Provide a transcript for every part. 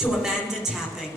to Amanda Tapping.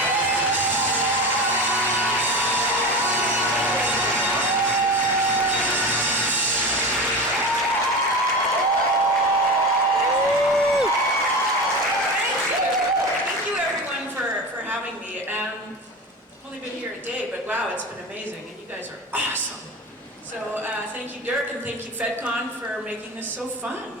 Thank you, Dirk, and thank you, Fedcon, for making this so fun.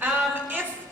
If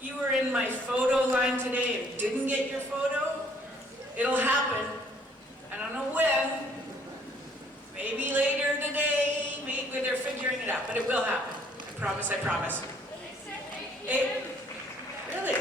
you were in my photo line today and didn't get your photo, it'll happen. I don't know when. Maybe later today. Maybe they're figuring it out, but it will happen. I promise, I promise. Hey, really?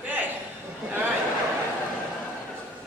Okay. All right.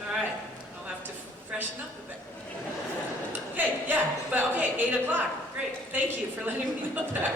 All right. I'll have to freshen up a bit. Okay, yeah, but okay, 8 o'clock. Great. Thank you for letting me know that.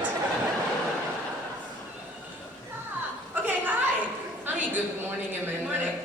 Okay, hi. Hi, good morning, Amanda. Good morning.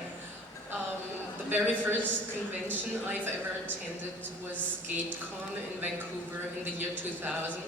The very first convention I've ever attended was GateCon in Vancouver in the year 2000.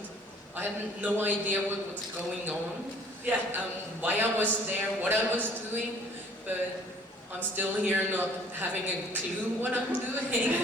I had no idea what was going on, Yeah. why I was there, what I was doing, but I'm still here not having a clue what I'm doing.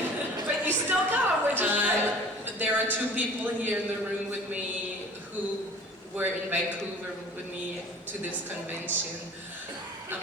But you still come, which is good. There are 2 people here in the room with me who were in Vancouver with me to this convention.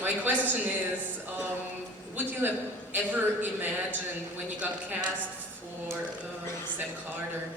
My question is, would you have ever imagined when you got cast for Sam Carter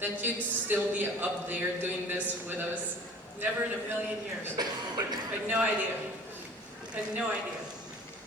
that you'd still be up there doing this with us? Never in a million years. I had no idea. I had no idea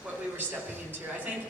what we were stepping into. I think,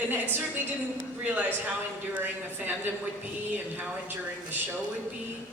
and I certainly didn't realize how enduring the fandom would be and how enduring the show would be.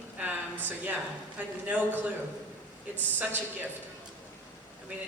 So yeah, I had no clue. It's such a gift. I mean,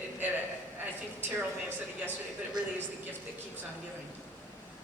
I think Terrell may have said it yesterday, but it really is the gift that keeps on giving.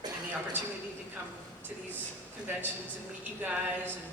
And the opportunity to come to these conventions and meet you guys and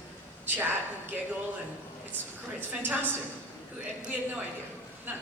chat and giggle, and it's great. It's fantastic. We had no idea, none.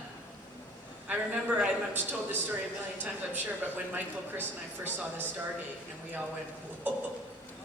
I remember, I've told this story a million times, I'm sure, but when Michael, Chris, and I first saw this Stargate, and we all went, whoa,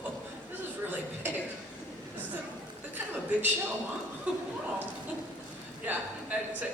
whoa, this is really big. This is kind of a big show, huh? Whoa. Yeah, I'd say,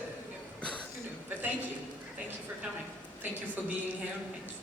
who knew? But thank you. Thank you for coming. Thank you for being here. Thanks.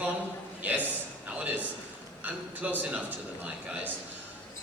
On? Yes, now it is. I'm close enough to the mic, guys.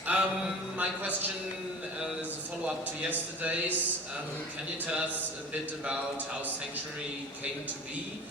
My question is a follow-up to yesterday's. Can you tell us a bit about how Sanctuary came to be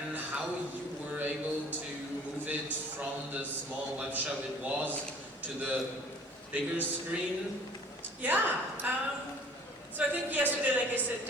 and how you were able to move it from the small web show it was to the bigger screen? Yeah. So I think yesterday, like I said,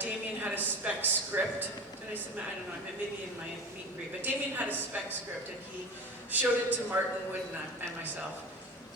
Damien had a spec script. And I said, I don't know, maybe in my meet and greet, but Damien had a spec script and he showed it to Martin Wood and myself.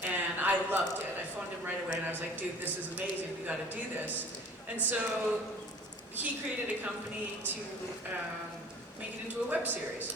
And I loved it. I phoned him right away and I was like, dude, this is amazing. We got to do this. And so he created a company to make it into a web series.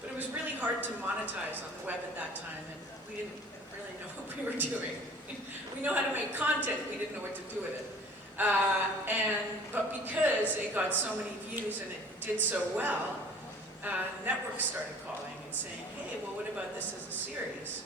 But it was really hard to monetize on the web at that time, and we didn't really know what we were doing. We know how to make content, we didn't know what to do with it. But because it got so many views and it did so well, networks started calling and saying, hey, well, what about this as a series?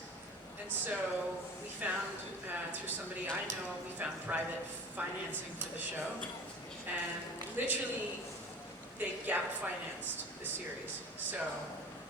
And so we found, through somebody I know, we found private financing for the show. And literally, they gap financed the series. So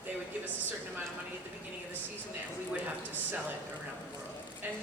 they would give us a certain amount of money at the beginning of the season and we would have to sell it around the world. And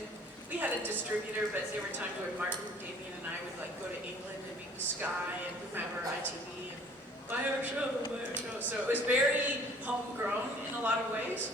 we had a distributor, but there were times when Martin, Damien, and I would like go to England and meet with Sky and whomever, ITV, and buy our show, buy our show. So it was very homegrown in a lot of ways.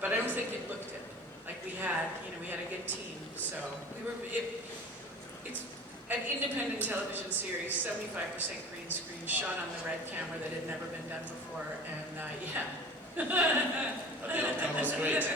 But I don't think it looked it. Like we had a good team. So we were, it's an independent television series, 75% green green screen, shot on the red camera that had never been done before, and yeah. But the outcome was great.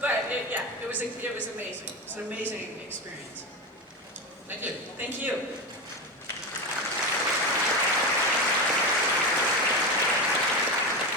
But it was amazing. It's an amazing experience. Thank you. Thank you.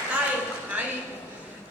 Hi.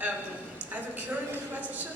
I have a current question.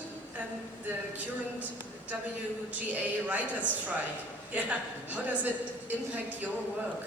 The current WGA writer's strike. Yeah. How does it impact your work?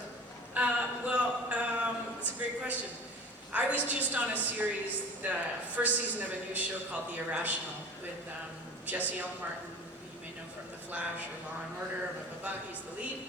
It's a great question. I was just on a series, the first season of a new show called The Irrational with Jesse L. Martin, who you may know from The Flash or Law and Order, blah, blah, blah. He's the lead.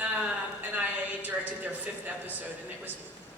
And I directed their 5th episode, and it was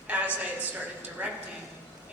as I had started directing.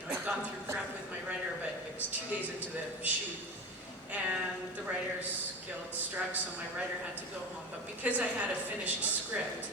I'd gone through prep with my writer, but it was 2 days into the shoot, and the Writers Guild struck, so my writer had to go home. But because I had a finished script,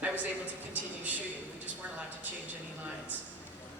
I was able to continue shooting. We just weren't allowed to change any lines.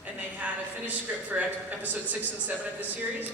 And they had a finished script for episode 6 and 7 of the series,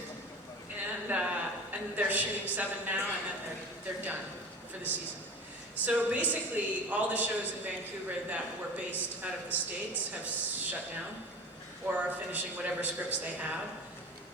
and they're shooting 7 now, and then they're done for the season. So basically, all the shows in Vancouver that were based out of the States have shut down, or are finishing whatever scripts they have,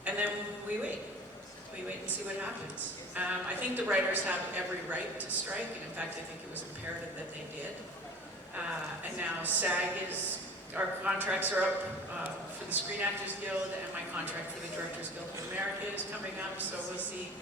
and then we wait. We wait and see what happens. I think the writers have every right to strike, and in fact, I think it was imperative that they did. And now our contracts are up for the Screen Actors Guild, and my contract for the Directors Guild of America is coming up, so we'll see.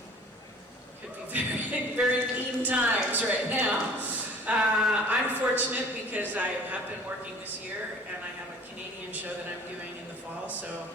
Could be very, very lean times right now. I'm fortunate because I have been working this year, and I have a Canadian show that I'm doing in the fall, so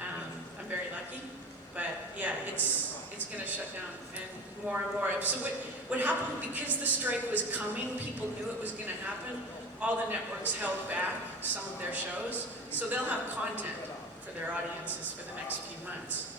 I'm very lucky. But yeah, it's going to shut down, and more. So what happened, because the strike was coming, people knew it was going to happen, all the networks held back some of their shows, so they'll have content for their audiences for the next few months.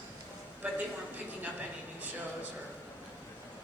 But they weren't picking up any new shows or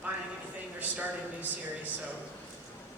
buying anything or starting new series, so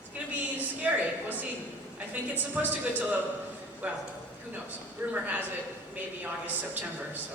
it's going to be scary. We'll see. I think it's supposed to go till, well, who knows? Rumor has it maybe August, September, so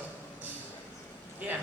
yeah.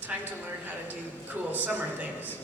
Time to learn how to do cool summer things.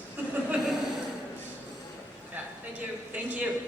Yeah, thank you. Thank you.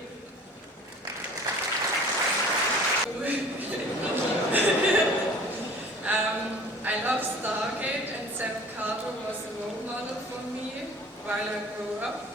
I love Stargate, and Sam Carter was a role model for me while I grew up.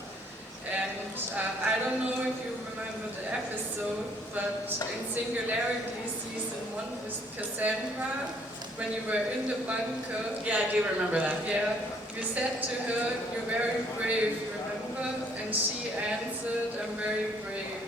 And I don't know if you remember the episode, but in Singularity Season 1 with Cassandra, when you were in the bunker. Yeah, I do remember that. Yeah, you said to her, "You're very brave, remember?" And she answered, "I'm very brave."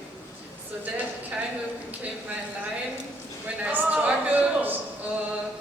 So that kind of became my line when I struggled, cool. or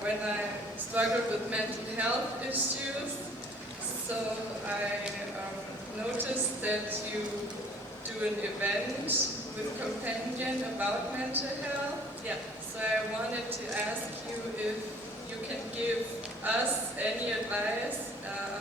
when I struggled with mental health issues. So I noticed that you do an event with Companion about mental health. Yeah. So I wanted to ask you if you can give us any advice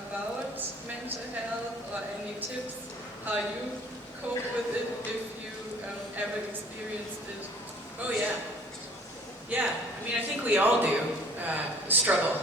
about mental health, or any tips how you cope with it if you ever experienced it. Oh yeah. Yeah, I mean, I think we all do struggle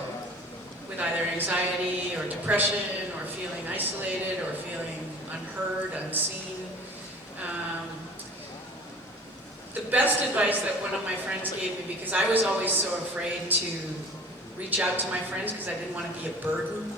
with either anxiety or depression, or feeling isolated, or feeling unheard, unseen. The best advice that one of my friends gave me, because I was always so afraid to reach out to my friends because I didn't want to be a burden.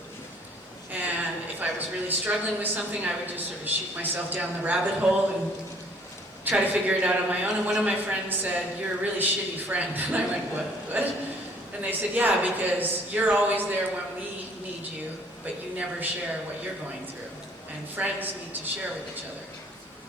And if I was really struggling with something, I would just sort of shoot myself down the rabbit hole and try to figure it out on my own. And one of my friends said, "You're a really shitty friend." And I went, what? And they said, "Yeah, because you're always there when we need you, but you never share what you're going through. And friends need to share with each other.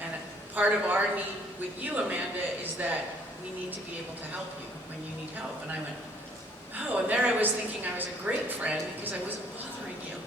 And part of our need with you, Amanda, is that we need to be able to help you when you need help." And I went, oh, and there I was thinking I was a great friend because I wasn't bothering you.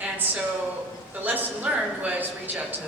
And so the lesson learned was reach out to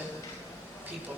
people.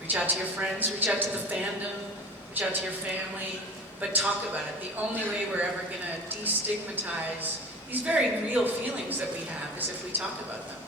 Reach out to your friends, reach out to the fandom, reach out to your family, but talk about it. The only way we're ever going to destigmatize these very real feelings that we have is if we talk about them.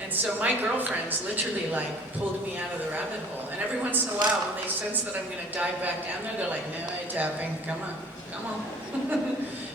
And so my girlfriends literally pulled me out of the rabbit hole. And every once in a while, when they sense that I'm going to dive back down there, they're like, "No, tapping, come on.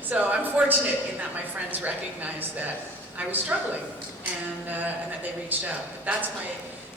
So I'm fortunate in that my friends recognized that I was struggling, and that they reached out. But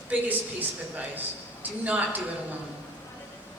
biggest piece of advice, do not do it alone.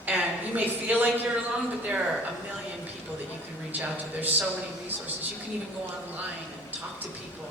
And you may feel like you're alone, but there are a million people that you can reach out to. There's so many resources. You can even go online and talk to people,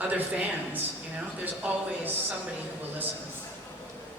other fans, you know? There's always somebody who will listen.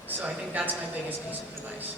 So I think that's my biggest piece of advice.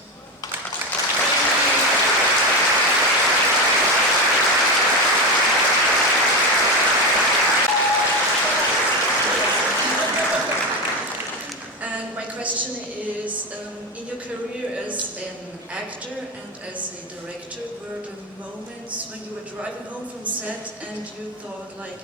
And my question is, in your career as an actor and as a director, were there moments when you were driving home from set and you thought like,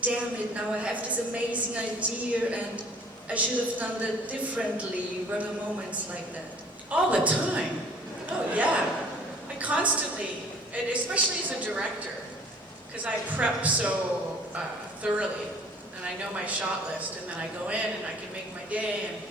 damn it, now I have this amazing idea and I should have done that differently? Were there moments like that? All the time. Oh yeah. I constantly, and especially as a director, because I prep so thoroughly, and I know my shot list, and then I go in and I can make my day,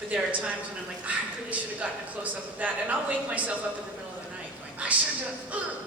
but there are times when I'm like, I really should have gotten a close-up of that, and I'll wake myself up in the middle of the night going, I should have done,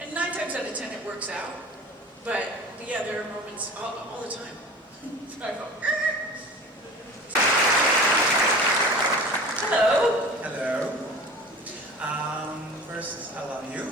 and 9 times out of 10 it works out, but yeah, there are moments all the time. I go, hello. Hello. First, I love you.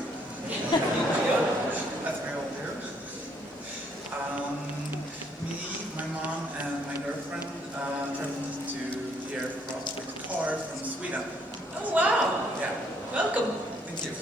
As we all do. Me, my mom, and my girlfriend traveled to here with car from Sweden. Oh wow. Yeah. Welcome. Thank you.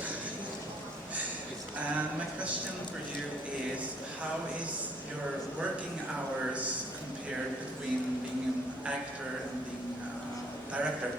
And my question for you is, how is your working hours compared between being an actor and being a director?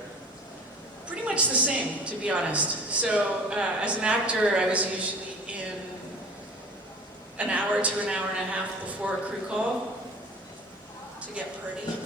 Pretty much the same, to be honest. So, as an actor, I was usually in an hour to an hour and a half before a crew call to get pretty,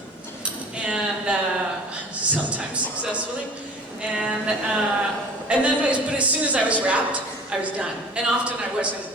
and sometimes successfully. And then, but as soon as I was wrapped, I was done. And often I wasn't,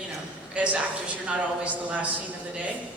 you know, as actors, you're not always the last scene of the day.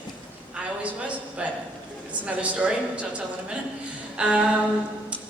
I always was, but it's another story, which I'll tell in a minute.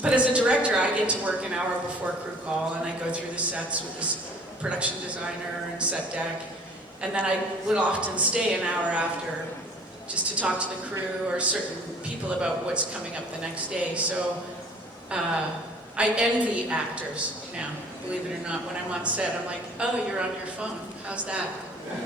But as a director, I get to work an hour before a crew call, and I go through the sets with this production designer and set deck, and then I would often stay an hour after just to talk to the crew or certain people about what's coming up the next day. So I envy actors now, believe it or not. When I'm on set, I'm like, oh, you're on your phone. How's that?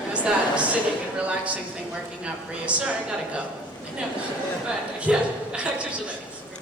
How's that sitting and relaxing thing working out for you? Sorry, I gotta go. No, but yeah, actors are like,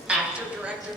actor, director.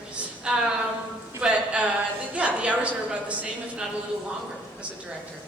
Yeah, the hours are about the same, if not a little longer, as a director.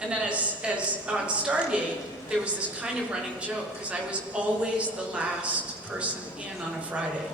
And then as on Stargate, there was this kind of running joke, because I was always the last person in on a Friday.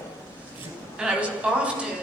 And I was often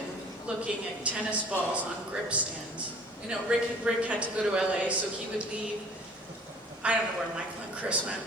looking at tennis balls on grip stands. You know, Rick had to go to LA, so he would leave. I don't know where Michael and Chris went,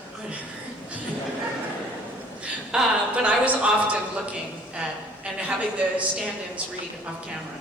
but I was often looking at and having the stand-ins read off camera.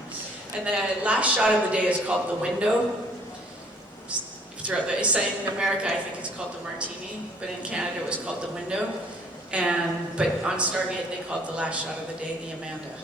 And the last shot of the day is called the window. In America, I think it's called the martini, but in Canada it was called the window. But on Stargate, they called the last shot of the day the Amanda.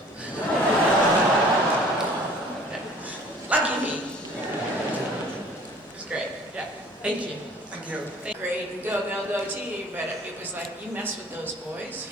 Lucky me. It was great. Yeah. Thank you. Thank you. Great and go team, but it was like, you mess with those boys.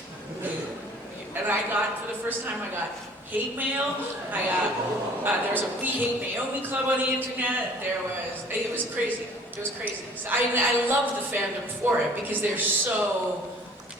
And I got, for the first time, I got hate mail. I got, there was a We Hate Naomi club on the internet. It was crazy. It was crazy. So I love the fandom for it because they're so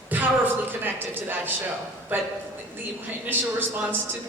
powerfully connected to that show. But my initial response to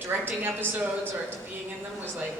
directing episodes or to being in them was like,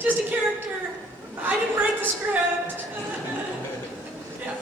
just a character. I didn't write the script. Yeah.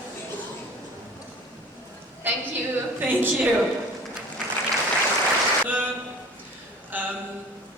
Thank you. Thank you.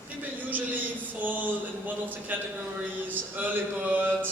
People usually fall in one of the categories: early bird,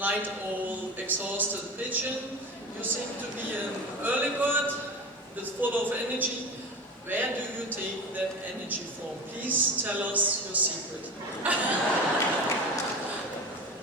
night owl, exhausted pigeon. You seem to be an early bird with full of energy. Where do you take that energy from? Please tell us your secret.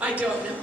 I don't know.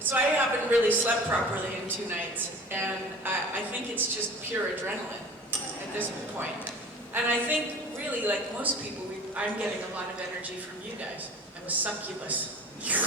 So I haven't really slept properly in 2 nights, and I think it's just pure adrenaline at this point. And I think really, like most people, I'm getting a lot of energy from you guys. I'm a succubus. You know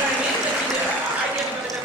what I mean? Like, I get a bit of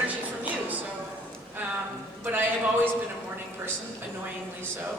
but I have always been a morning person, annoyingly so.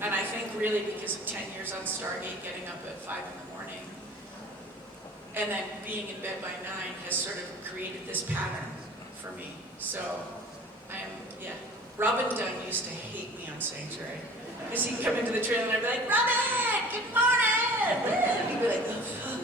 And I think really because of 10 years on Stargate, getting up at 5 in the morning, and then being in bed by 9 has sort of created this pattern for me. So I am, yeah. Robin Dunn used to hate me on Sanctuary. Because he'd come into the trailer and I'd be like, Robin, good morning! And he'd be like, oh, fuck.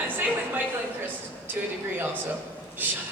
And same with Michael and Chris, to a degree also. Shut up.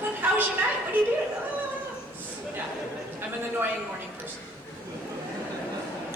But how was your night? What are you doing? Yeah, I'm an annoying morning person.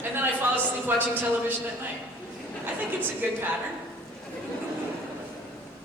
And then I fall asleep watching television at night. I think it's a good pattern.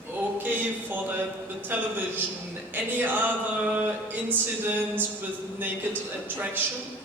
Okay, for the television, any other incidents with naked attraction?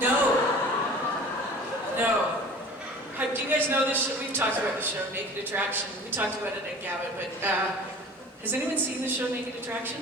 No. No. Do you guys know this show? We've talked about the show, Naked Attraction. We talked about it at Gavin, but has anyone seen the show Naked Attraction?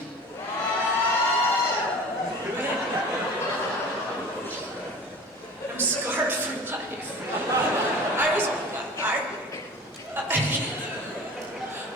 I'm scarred for life.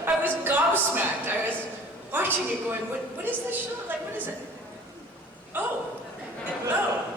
I was gobsmacked. I was watching it going, what is this show? Like, what is it? Oh,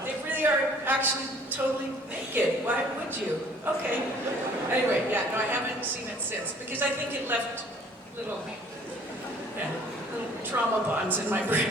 they really are actually totally naked. Why would you? Okay. Anyway, yeah, no, I haven't seen it since because I think it left little trauma bonds in my brain.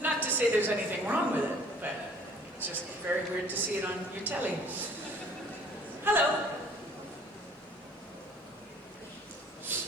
Not to say there's anything wrong with it, but it's just very weird to see it on your telly. Hello.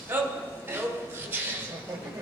Oh,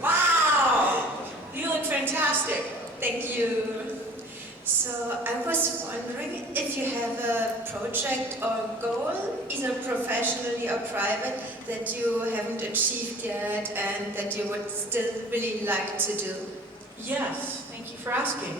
wow! You look fantastic. Thank you. So I was wondering if you have a project or goal, either professionally or private, that you haven't achieved yet and that you would still really like to do. Yes, thank you for asking.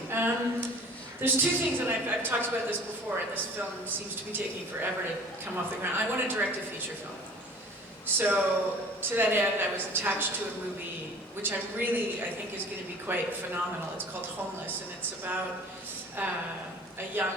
There's two things, and I've talked about this before, and this film seems to be taking forever to come off the ground. I want to direct a feature film. So, to that end, I was attached to a movie, which I think is going to be quite phenomenal. It's called Homeless, and it's about a young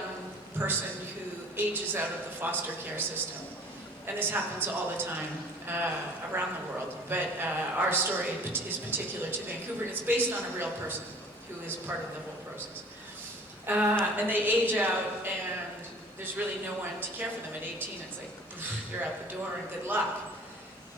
person who ages out of the foster care system. And this happens all the time around the world. But our story is particular to Vancouver, and it's based on a real person who is part of the whole process. And they age out, and there's really no one to care for them at 18. It's like, you're out the door and good luck.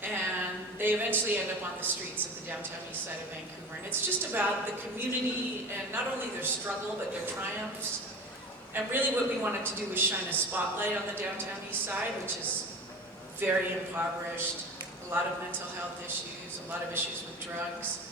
And they eventually end up on the streets of the downtown east side of Vancouver. And it's just about the community and not only their struggle, but their triumphs. And really what we wanted to do was shine a spotlight on the downtown east side, which is very impoverished, a lot of mental health issues, a lot of issues with drugs,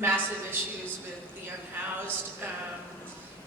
massive issues with the unhoused.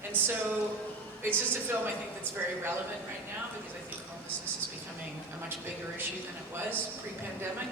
And so it's just a film I think that's very relevant right now because I think homelessness is becoming a much bigger issue than it was pre-pandemic.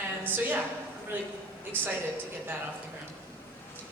And so yeah, I'm really excited to get that off the ground.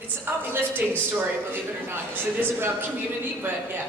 It's an uplifting story, believe it or not. So it is about community, but yeah.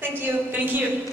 Thank you. Thank you.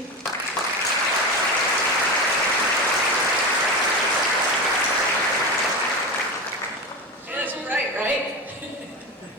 Yeah, that's right, right?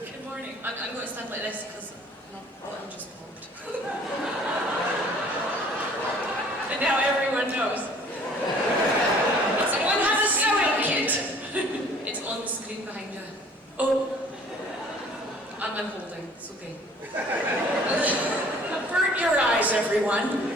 Good morning. I'm going to stand like this because I'm just bored. And now everyone knows. Everyone has a sewing kit. It's on the screen behind you. Oh, I'm holding. It's okay. avert your eyes, everyone.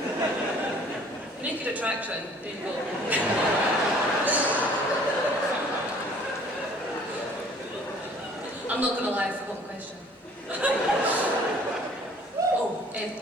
Naked attraction. There you go. I'm not going to lie, I forgot the question.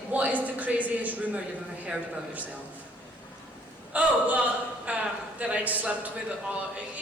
What is the craziest rumour you've ever heard about yourself? Oh, well, that I'd slept with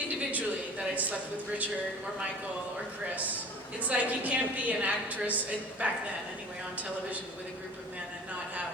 individually, that I'd slept with Richard or Michael or Chris. It's like you can't be an actress, back then anyway, on television with a group of men and not have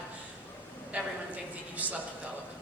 everyone think that you've slept with all of them.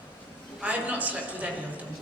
I have not slept with any of them,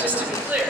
just to be clear.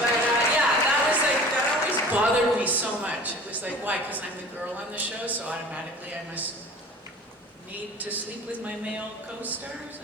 But that always bothered me so much. It was like, why? Because I'm the girl on the show, so automatically I must need to sleep with my male co-stars.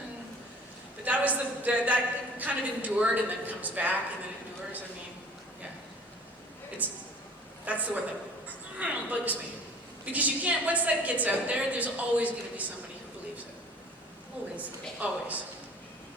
But that was that kind of endured and then comes back and then endures. I mean, yeah, that's the one that bugs me because you can't. Once that gets out there, there's always going to be somebody who believes it. Always. Always,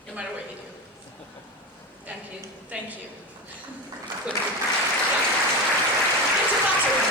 no matter what you do. Thank you. It's about to win.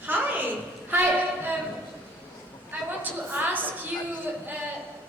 Hi. Hi, I want to ask you,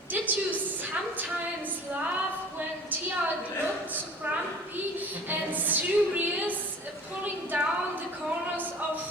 did you sometimes laugh when Tia looked grumpy and serious, pulling down the corners of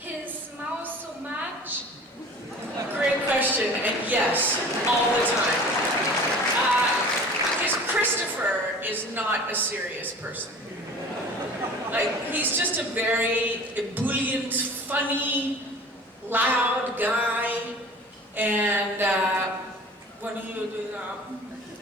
his mouth so much? A great question, and yes, all the time. Because Christopher is not a serious person. Like, he's just a very ebullient, funny, loud guy, and when he would,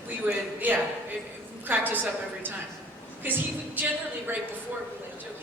we would, yeah, it cracked us up every time. Because he would generally, right before, we like joke.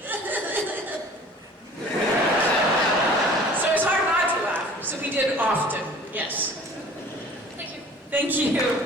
So it's hard not to laugh. So we did often, yes. Thank you. Thank you.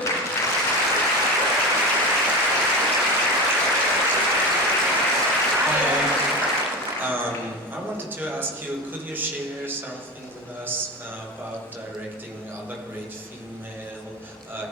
I wanted to ask you, could you share something with us about directing other great female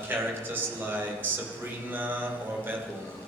characters like Sabrina or Batwoman?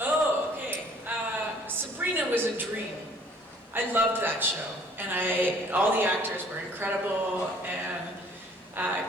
Oh, okay. Sabrina was a dream. I loved that show, and all the actors were incredible, and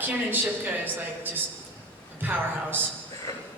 Kiernan Shipka is like just a powerhouse.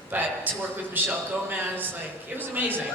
But to work with Michelle Gomez, like, it was amazing.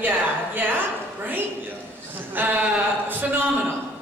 Yeah, right? Yeah. Phenomenal.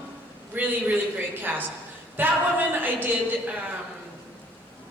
Really, really great cast. Batwoman, I did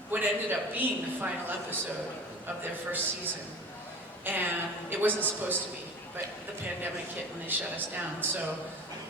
what ended up being the final episode of their first season. And it wasn't supposed to be, but the pandemic hit and they shut us down. So,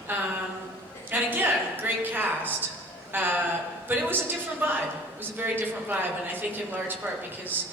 and again, great cast. But it was a different vibe. It was a very different vibe, and I think in large part because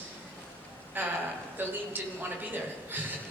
the lead didn't want to be there.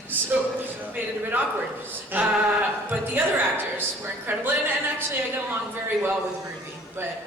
So it made it a bit awkward. But the other actors were incredible, and actually I got along very well with Ruby, but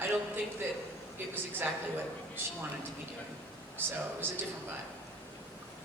I don't think that it was exactly what she wanted to be doing. So it was a different vibe.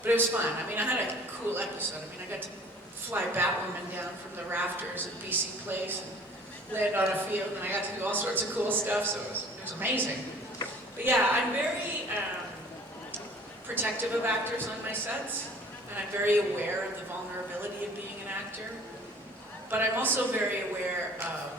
But it was fun. I mean, I had a cool episode. I mean, I got to fly Batwoman down from the rafters at BC Place and land on a field, and I got to do all sorts of cool stuff, so it was amazing. But yeah, I'm very protective of actors on my sets, and I'm very aware of the vulnerability of being an actor. But I'm also very aware of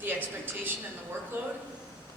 the expectation and the workload,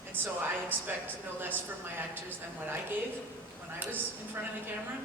and so I expect no less from my actors than what I gave when I was in front of the camera,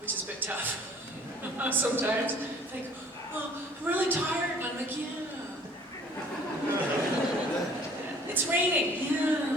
which is a bit tough sometimes. Like, oh, I'm really tired, and I'm like, yeah. It's raining, yeah.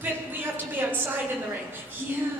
But we have to be outside in the rain. Yeah.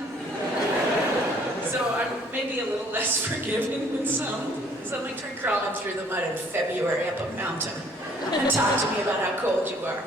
So I'm maybe a little less forgiving than some. So I'm like, try crawling through the mud in February up a mountain and talk to me about how cold you are.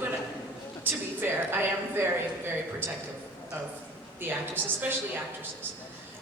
But to be fair, I am very, very protective of the actors, especially actresses.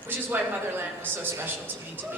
Which is why Motherland was so special to me, to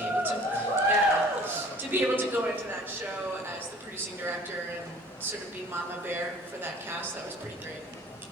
be able to go into that show as the producing director and sort of be Mama Bear for that cast. That was pretty great.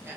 Yeah.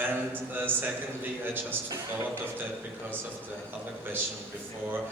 And secondly, I just thought of that because of the other question before.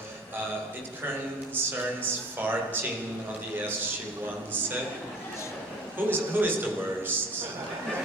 It concerns farting on the SG-1 set. Who is the worst?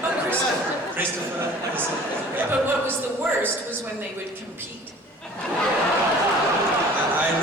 Oh, Christopher. Christopher? Is it? Yeah. But what was the worst was when they would compete. I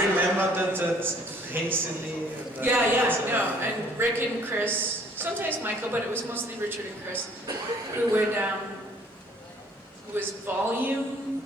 remember that hastily. No, and Rick and Chris, sometimes Michael, but it was mostly Richard and Chris, who would, was volume,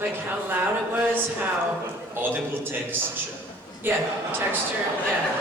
like how loud it was, how... Audible texture. Yeah, texture, yeah.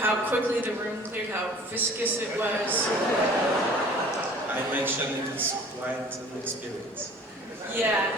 How quickly the room cleared, how viscous it was. I mentioned it's quite an experience. Yeah.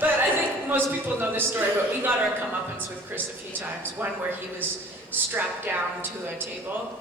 But I think most people know this story, but we got our comeuppance with Chris a few times. One where he was strapped down to a table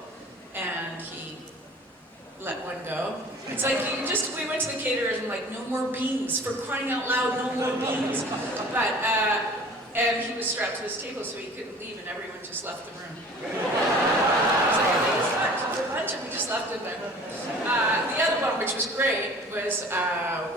and he let one go. It's like we went to the caterers and like, no more beans, for crying out loud, no more beans. But, and he was strapped to his table so he couldn't leave and everyone just left the room. And we just left it there. The other one, which was great, was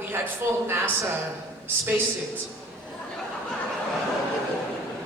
we had full NASA spacesuits.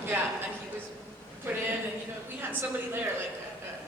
Yeah, and he was put in, and we had somebody there, like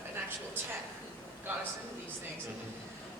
an actual tech, who got us into these things.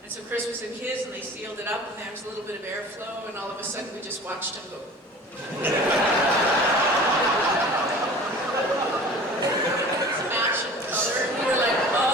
And so Chris was in his, and they sealed it up, and there was a little bit of airflow, and all of a sudden we just watched him go. Match and color, and we were like, oh.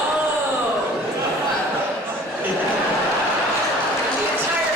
The entire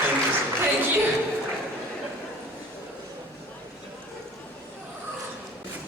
Thank you so much. Thank you.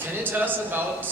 Can you tell us about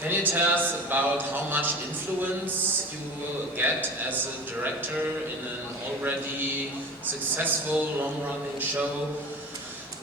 Can you tell us about how much influence you will get as a director in an already successful long-running show,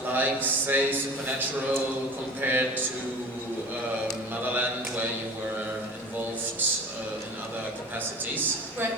like say Supernatural, compared to Motherland, where you were involved in other capacities? Right.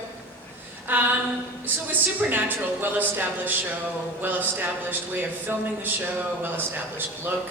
So with Supernatural, well-established show, well-established way of filming the show, well-established look.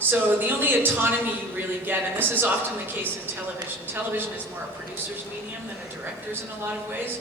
So the only autonomy you really get, and this is often the case in television. Television is more a producer's medium than a director's in a lot of ways.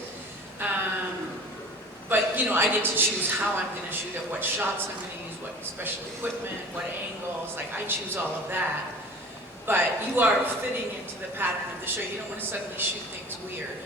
But I get to choose how I'm going to shoot it, what shots I'm going to use, what special equipment, what angles. Like I choose all of that. But you are fitting into the pattern of the show. You don't want to suddenly shoot things weird.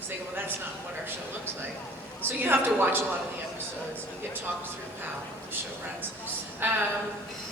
Say, well, that's not what our show looks like. So you have to watch a lot of the episodes. You get talked through how the show runs.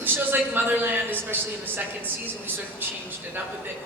With shows like Motherland, especially in the second season, we sort of changed it up a bit.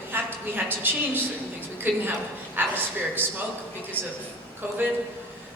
We had to change certain things. We couldn't have atmospheric smoke because of COVID.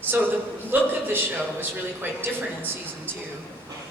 So the look of the show was really quite different in season 2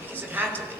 because it had to be.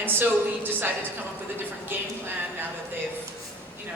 And so we decided to come up with a different game plan now that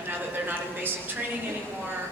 now that they're not in basic training anymore.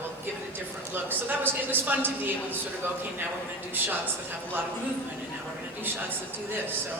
We'll give it a different look. So it was fun to be able to sort of, okay, now we're going to do shots that have a lot of movement, and now we're going to do shots that do this. So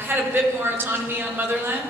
I had a bit more autonomy on Motherland,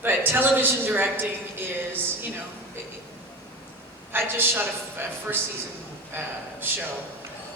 but television directing is, I just shot a first season show,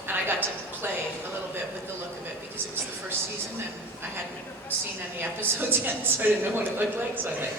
and I got to play a little bit with the look of it because it was the first season, and I hadn't seen any episodes yet, so I didn't know what it looked like. So I was like,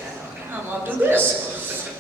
I'll do this.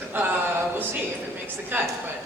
We'll see if it makes the cut, but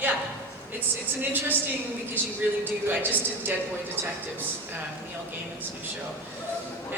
yeah, it's an interesting because you really do. I just did Dead Boy Detectives, Neil Gaiman's new show.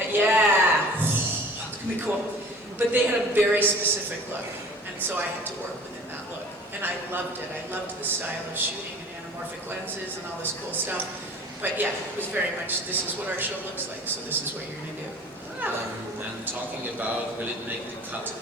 Yeah, it's gonna be cool. But they had a very specific look, and so I had to work within that look, and I loved it. I loved the style of shooting and anamorphic lenses and all this cool stuff. But yeah, it was very much, this is what our show looks like, so this is what you're gonna do. And talking about will it make the cut,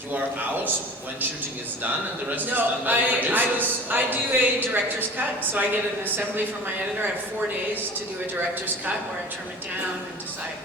you are out when shooting is done and the rest is done by the producers? I do a director's cut, so I get an assembly from my editor. I have 4 days to do a director's cut where I trim it down and decide,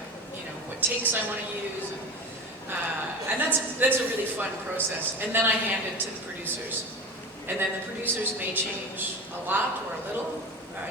what takes I want to use. And that's a really fun process. And then I hand it to the producers. And then the producers may change a lot or a little.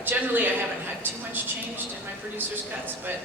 Generally, I haven't had too much changed in my producers' cuts, but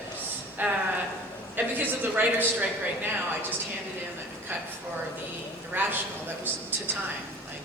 and because of the writer's strike right now, I just handed in a cut for the Irrational that was to time. Like,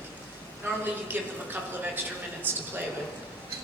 normally you give them a couple of extra minutes to play with,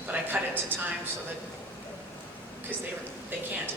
but I cut it to time so that, because they can't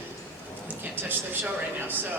touch their show right now. So,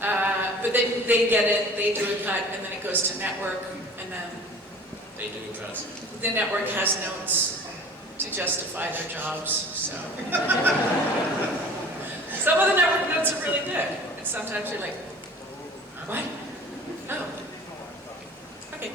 but they get it, they do a cut, and then it goes to network, and then they do a cut. The network has notes to justify their jobs, so. Some of the network notes are really good, and sometimes you're like, what? Oh. Okay.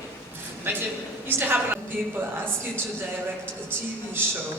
Thank you. Used to happen. People ask you to direct a TV show,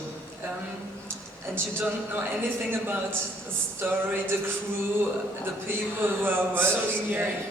and you don't know anything about the story, the crew, the people who are working. So scary.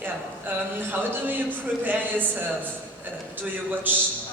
Yeah. How do you prepare yourself? Do you watch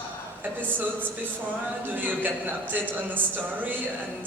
episodes before? Do you get an update on the story? And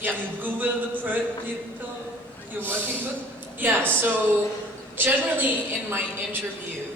do you Google the people you're working with? Yeah, so generally in my interview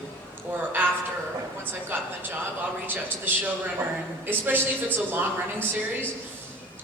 or after, once I've gotten the job, I'll reach out to the showrunner, and especially if it's a long-running series,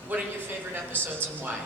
what are your favorite episodes and why?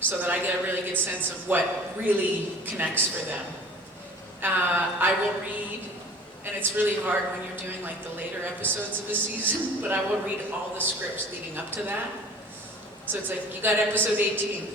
So that I get a really good sense of what really connects for them. I will read, and it's really hard when you're doing like the later episodes of a season, but I will read all the scripts leading up to that. So it's like, you got episode 18.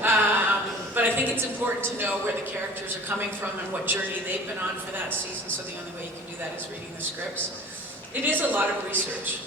But I think it's important to know where the characters are coming from and what journey they've been on for that season, so the only way you can do that is reading the scripts. It is a lot of research.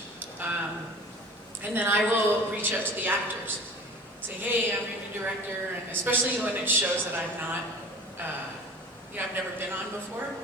And then I will reach out to the actors. Say, hey, I'm your new director, and especially when it shows that I'm not, I've never been on before.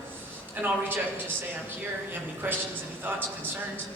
And I'll reach out and just say, I'm here. You have any questions, any thoughts, concerns,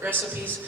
recipes?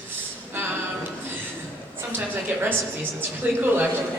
Sometimes I get recipes. It's really cool, actually.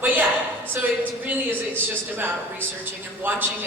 But yeah, so it really is, it's just about researching and watching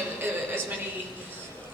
as many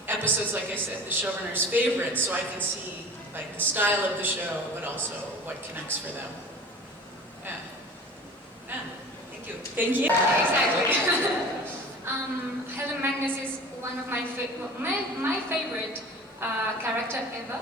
episodes, like I said, the showrunner's favorites, so I can see like the style of the show, but also what connects for them. Yeah. Thank you. Thank you. Exactly. Helen Magnus is one of my favorite character ever,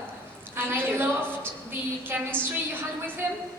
and I loved the chemistry you had with him,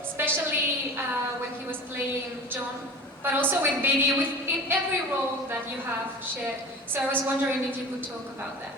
especially when he was playing John, but also with Biddy, in every role that you have shared. So I was wondering if you could talk about that.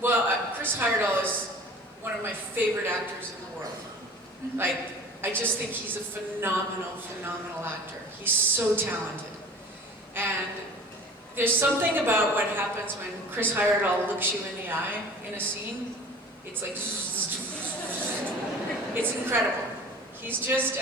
Well, Chris Heyerdahl is one of my favorite actors in the world. Like, I just think he's a phenomenal, phenomenal actor. He's so talented. And there's something about what happens when Chris Heyerdahl looks you in the eye in a scene. It's like, it's incredible. He's just,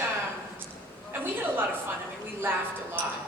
and we had a lot of fun. I mean, we laughed a lot.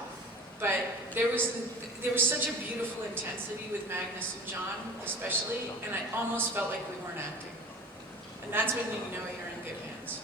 But there was such a beautiful intensity with Magnus and John, especially, and I almost felt like we weren't acting. And that's when you know you're in good hands.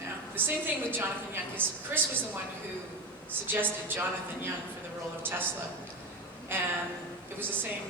You know? The same thing with Jonathan Young, because Chris was the one who suggested Jonathan Young for the role of Tesla. And it was the same,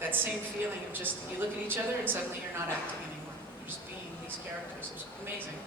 that same feeling of just, you look at each other and suddenly you're not acting anymore. You're just being these characters. It was amazing.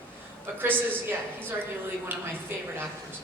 But Chris is, he's arguably one of my favorite actors.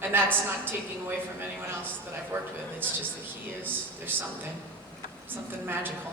And that's not taking away from anyone else that I've worked with. It's just that there's something magical.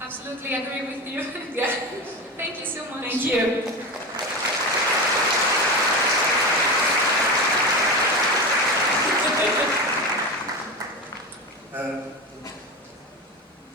Absolutely agree with you. Yeah. Thank you so much. Thank you.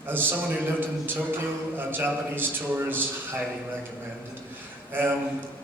As someone who lived in Tokyo, Japanese tours highly recommended.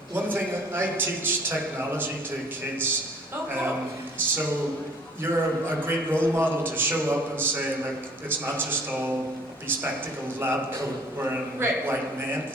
One thing, I teach technology to kids, oh, cool. So you're a great role model to show up and say, like, it's not just all bespectacled lab coat wearing white men.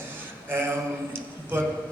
But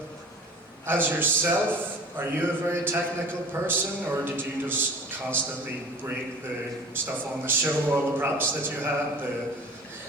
as yourself, are you a very technical person, or did you just constantly break the stuff on the show, all the props that you had?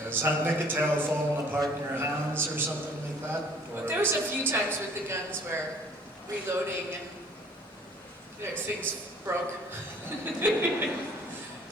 Has that Nicotel fallen apart in your hands or something like that? But there was a few times with the guns where reloading and things broke.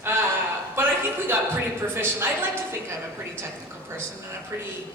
But I think we got pretty professional. I'd like to think I'm a pretty technical person and a pretty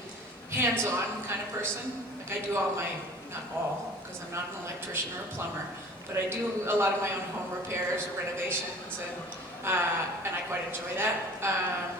hands-on kind of person. Like I do all my, not all, because I'm not an electrician or a plumber, but I do a lot of my own home repairs or renovations, and I quite enjoy that.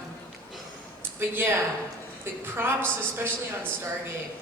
But yeah, the props, especially on Stargate,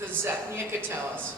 the Nicotels,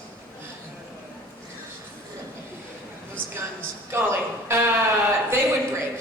those guns, golly, they would break.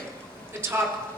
The top,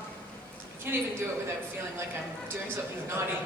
I can't even do it without feeling like I'm doing something naughty.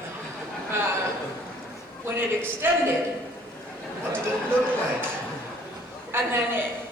When it extended, what did it look like? And then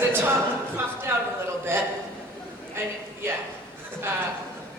the top puffed out a little bit, and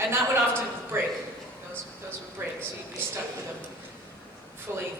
and that would often break. Those would break, so you'd be stuck with them fully.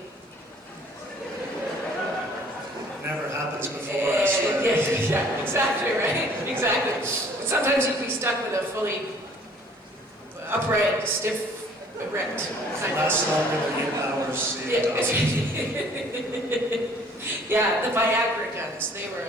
Never happens before, I swear. Yeah, exactly, right? Exactly. But sometimes you'd be stuck with a fully upright, stiff, erect. It lasts longer than 8 hours. Yeah, the Viagra guns, they were,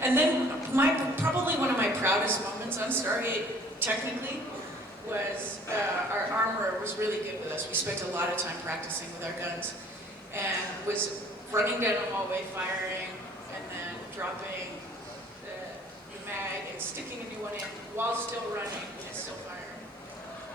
and then probably one of my proudest moments on Stargate, technically, was our armorer was really good with us. We spent a lot of time practicing with our guns, and was running down the hallway firing, and then dropping the mag and sticking a new one in while still running and still firing.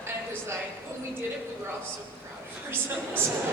And it was like, when we did it, we were all so proud of ourselves.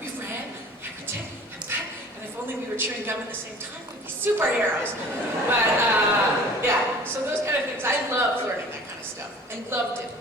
We ran, and if only we were chewing gum at the same time, we'd be superheroes. But so those kind of things, I loved learning that kind of stuff. I loved it.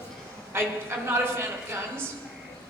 I'm not a fan of guns,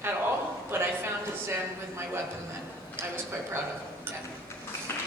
at all, but I found a zen with my weapon that I was quite proud of. Yeah.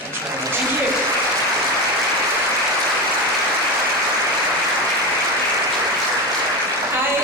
Thanks very much. Thank you. Hi.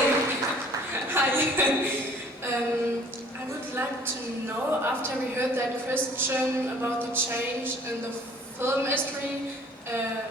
I would like to know, after we heard that question about the change in the film industry,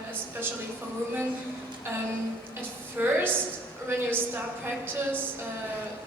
especially for women, at first, when you start practice,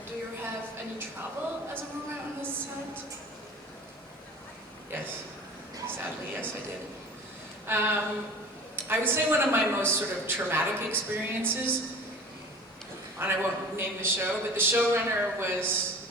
do you have any trouble as a woman on this set? Yes. Sadly, yes, I did. I would say one of my most sort of traumatic experiences, and I won't name the show, but the showrunner was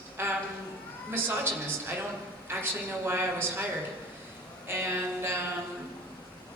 misogynist. I don't actually know why I was hired. And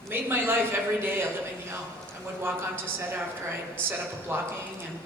made my life every day a living hell. I would walk onto set after I'd set up a blocking, and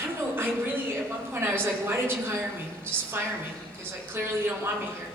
I don't know, I really, at one point I was like, why did you hire me? Just fire me, because I clearly don't want me here.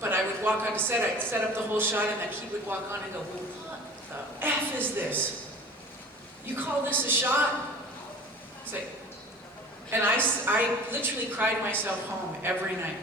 But I would walk onto set, I'd set up the whole shot, and then he would walk on and go, well, what the F is this? You call this a shot? It's like, and I literally cried myself home every night.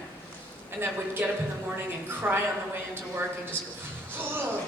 And then would get up in the morning and cry on the way into work and just go, oh.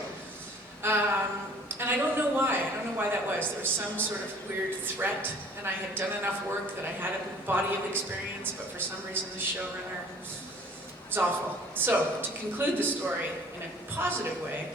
And I don't know why. I don't know why that was. There was some sort of weird threat, and I had done enough work that I had a body of experience, but for some reason the showrunner was awful. So, to conclude the story in a positive way,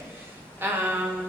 at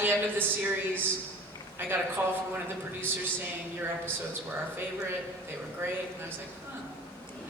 the end of the series, I got a call from one of the producers saying, your episodes were our favorite, they were great, and I was like, huh,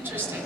interesting.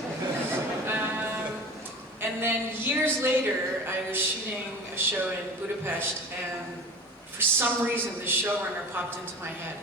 And then years later, I was shooting a show in Budapest, and for some reason, the showrunner popped into my head.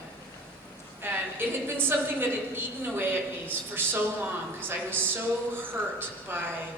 And it had been something that had eaten away at me for so long, because I was so hurt by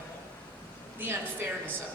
the unfairness of it.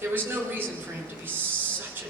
There was no reason for him to be such a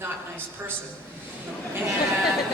not nice person. And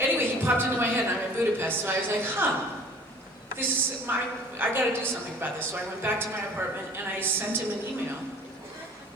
anyway, he popped into my head, and I'm in Budapest, so I was like, huh. I gotta do something about this. So I went back to my apartment and I sent him an email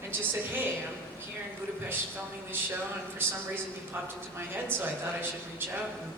and just said, hey, I'm here in Budapest filming this show, and for some reason he popped into my head, so I thought I should reach out, and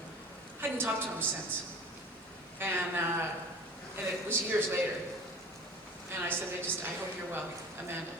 I hadn't talked to him since. And it was years later. And I said, I hope you're well, Amanda.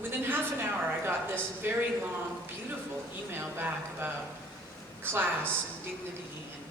Within half an hour, I got this very long, beautiful email back about class and dignity, and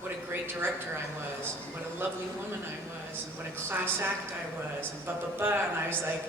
what a great director I was, and what a lovely woman I was, and what a class act I was, and and I was like,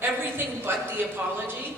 everything but the apology,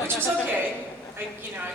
which was okay. I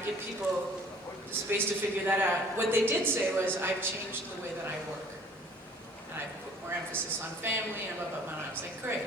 give people the space to figure that out. What they did say was, I've changed the way that I work, and I've put more emphasis on family, and and I was like, great.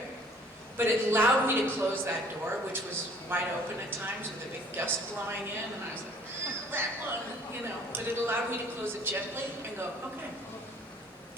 But it allowed me to close that door, which was wide open at times with a big gust blowing in, and I was like, that one, but it allowed me to close it gently and go, okay.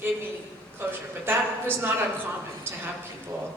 Gave me closure. But that was not uncommon, to have people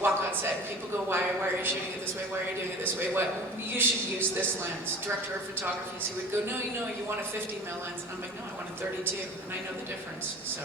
walk on set and people go, why are you shooting it this way? Why are you doing it this way? You should use this lens. Director of photography, he would go, no, you want a 50 mil lens. And I'm like, no, I want a 32, and I know the difference. So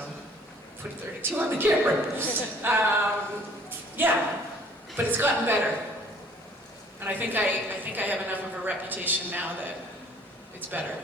put a 32 on the camera. Yeah, but it's gotten better. And I think I have enough of a reputation now that it's better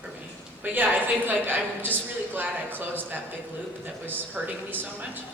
for me. But yeah, I think I'm just really glad I closed that big loop that was hurting me so much.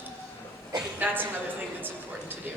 I think that's another thing that's important to do.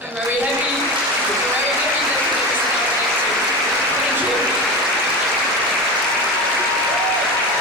I'm very happy.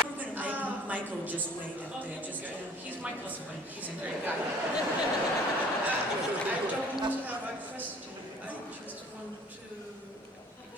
We're going to make Michael just wait up there. Just he's Michael's friend. He's a great guy. I don't have a question. I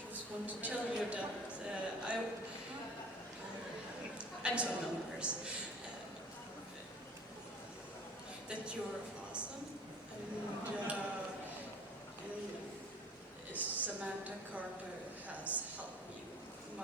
just want to tell you that and some numbers that you're awesome, and Samantha Carter has helped me my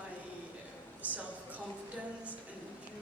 self-confidence, and you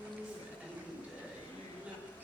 look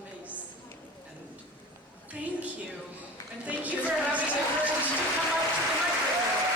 amazing. And thank you. And thank you for having the courage to come up to the microphone.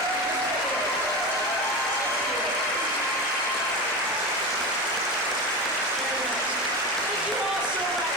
Thank you all so much.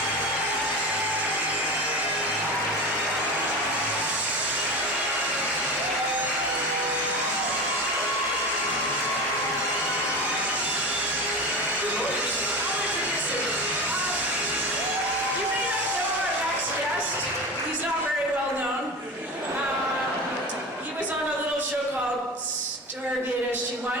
SG-1,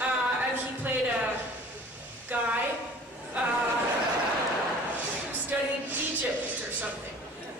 and he played a guy who studied Egypt or something.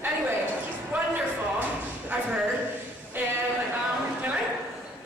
Anyway, he's wonderful, I've heard. And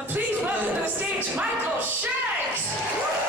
please welcome to the stage, Michael Shanks!